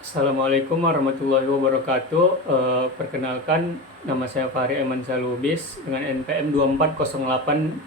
Assalamualaikum warahmatullahi wabarakatuh. Perkenalkan, nama saya Fahri Emansyah Lubis dengan NPM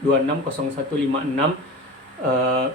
2408260156. Eh,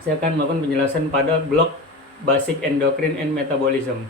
saya akan melakukan penjelasan pada blok Basic Endocrine and Metabolism.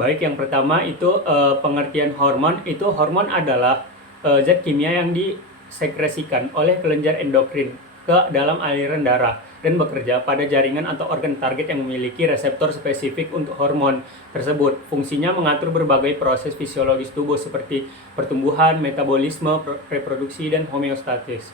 Baik, yang pertama itu pengertian hormon. Itu hormon adalah zat kimia yang disekresikan oleh kelenjar endokrin ke dalam aliran darah dan bekerja pada jaringan atau organ target yang memiliki reseptor spesifik untuk hormon tersebut. Fungsinya mengatur berbagai proses fisiologis tubuh seperti pertumbuhan, metabolisme, reproduksi, dan homeostatis.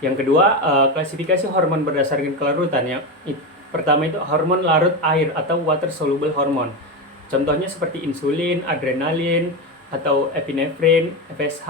Yang kedua, klasifikasi hormon berdasarkan kelarutannya. Pertama itu hormon larut air atau water soluble hormone. Contohnya seperti insulin, adrenalin, atau epinefrin, FSH,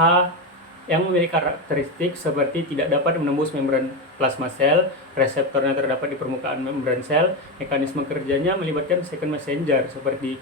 yang memiliki karakteristik seperti tidak dapat menembus membran plasma sel, reseptornya terdapat di permukaan membran sel, mekanisme kerjanya melibatkan second messenger seperti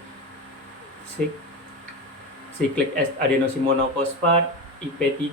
cyclic adenosine monofosfat, IP3,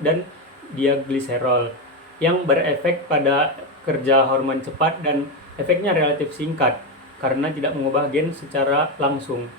dan diaglycerol, yang berefek pada kerja hormon cepat dan efeknya relatif singkat karena tidak mengubah gen secara langsung.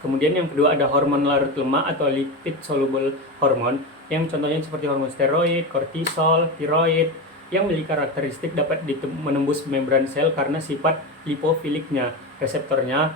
Kemudian yang kedua ada hormon larut lemak atau lipid soluble hormon, yang contohnya seperti hormon steroid, kortisol, tiroid, yang memiliki karakteristik dapat menembus membran sel karena sifat lipofiliknya. Reseptornya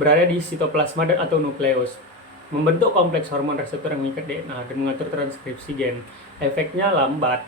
berada di sitoplasma dan atau nukleus, membentuk kompleks hormon reseptor yang mengikat DNA dan mengatur transkripsi gen. Efeknya lambat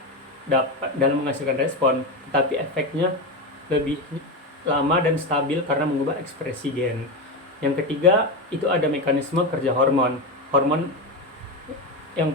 dalam menghasilkan respon, tetapi efeknya lebih lama dan stabil karena mengubah ekspresi gen. Yang ketiga, itu ada mekanisme kerja hormon. Hormon yang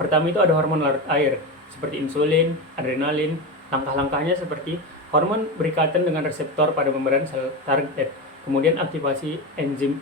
pertama itu ada hormon larut air seperti insulin, adrenalin. Langkah-langkahnya seperti hormon berikatan dengan reseptor pada membran sel target. Kemudian aktivasi enzim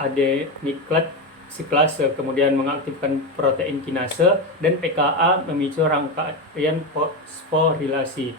adenylat siklase, kemudian mengaktifkan protein kinase, dan PKA memicu rangkaian fosforilasi,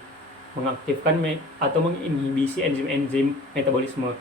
mengaktifkan atau menginhibisi enzim-enzim metabolisme,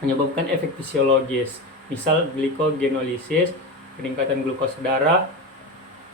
menyebabkan efek fisiologis, misal glikogenolisis, peningkatan glukosa darah.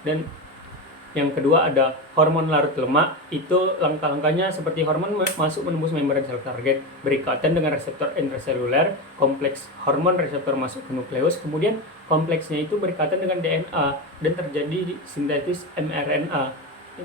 Dan yang kedua ada hormon larut lemak. Itu langkah-langkahnya seperti hormon masuk menembus membran sel target, berikatan dengan reseptor intraseluler, kompleks hormon reseptor masuk ke nukleus, kemudian kompleksnya itu berikatan dengan DNA dan terjadi sintesis mRNA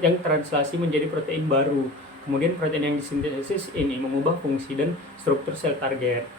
yang translasi menjadi protein baru. Kemudian protein yang disintesis ini mengubah fungsi dan struktur sel target.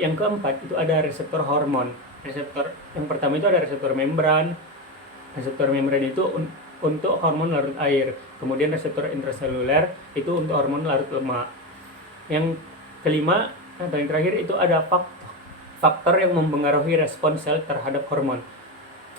Yang keempat itu ada reseptor hormon. Reseptor yang pertama itu ada reseptor membran. Reseptor membran itu untuk hormon larut air. Kemudian reseptor intraseluler itu untuk hormon larut lemak. Yang kelima atau yang terakhir itu ada faktor yang mempengaruhi respon sel terhadap hormon.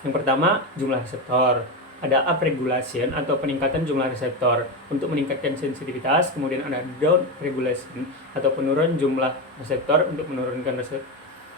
Yang pertama, jumlah reseptor. Ada upregulation atau peningkatan jumlah reseptor untuk meningkatkan sensitivitas. Kemudian ada down regulation atau penurun jumlah reseptor untuk menurunkan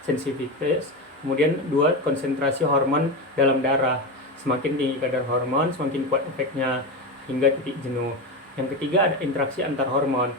sensitivitas. Kemudian dua, konsentrasi hormon dalam darah. Semakin tinggi kadar hormon, semakin kuat efeknya hingga titik jenuh. Yang ketiga ada interaksi antar hormon.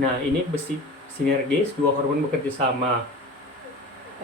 Nah, ini sinergis, dua hormon bekerja sama.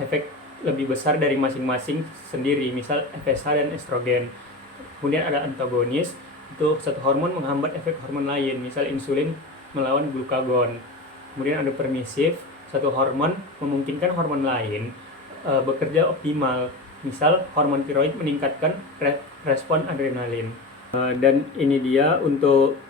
Efek lebih besar dari masing-masing sendiri, misal FSH dan estrogen. Kemudian ada antagonis, itu satu hormon menghambat efek hormon lain, misal insulin melawan glukagon. Kemudian ada permisif, satu hormon memungkinkan hormon lain bekerja optimal, misal hormon tiroid meningkatkan respon adrenalin. Dan ini dia untuk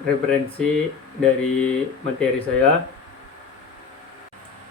referensi dari materi saya.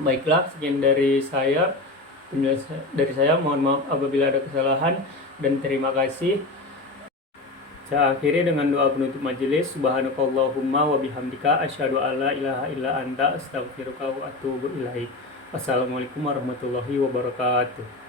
Baiklah, sekian dari saya. Mohon maaf apabila ada kesalahan, dan terima kasih. Saya akhiri dengan doa penutup majelis. Subhanakallahumma wa bihamdika asyhadu alla ilaha illa anta astaghfiruka wa atubu ilaik. Wassalamualaikum warahmatullahi wabarakatuh.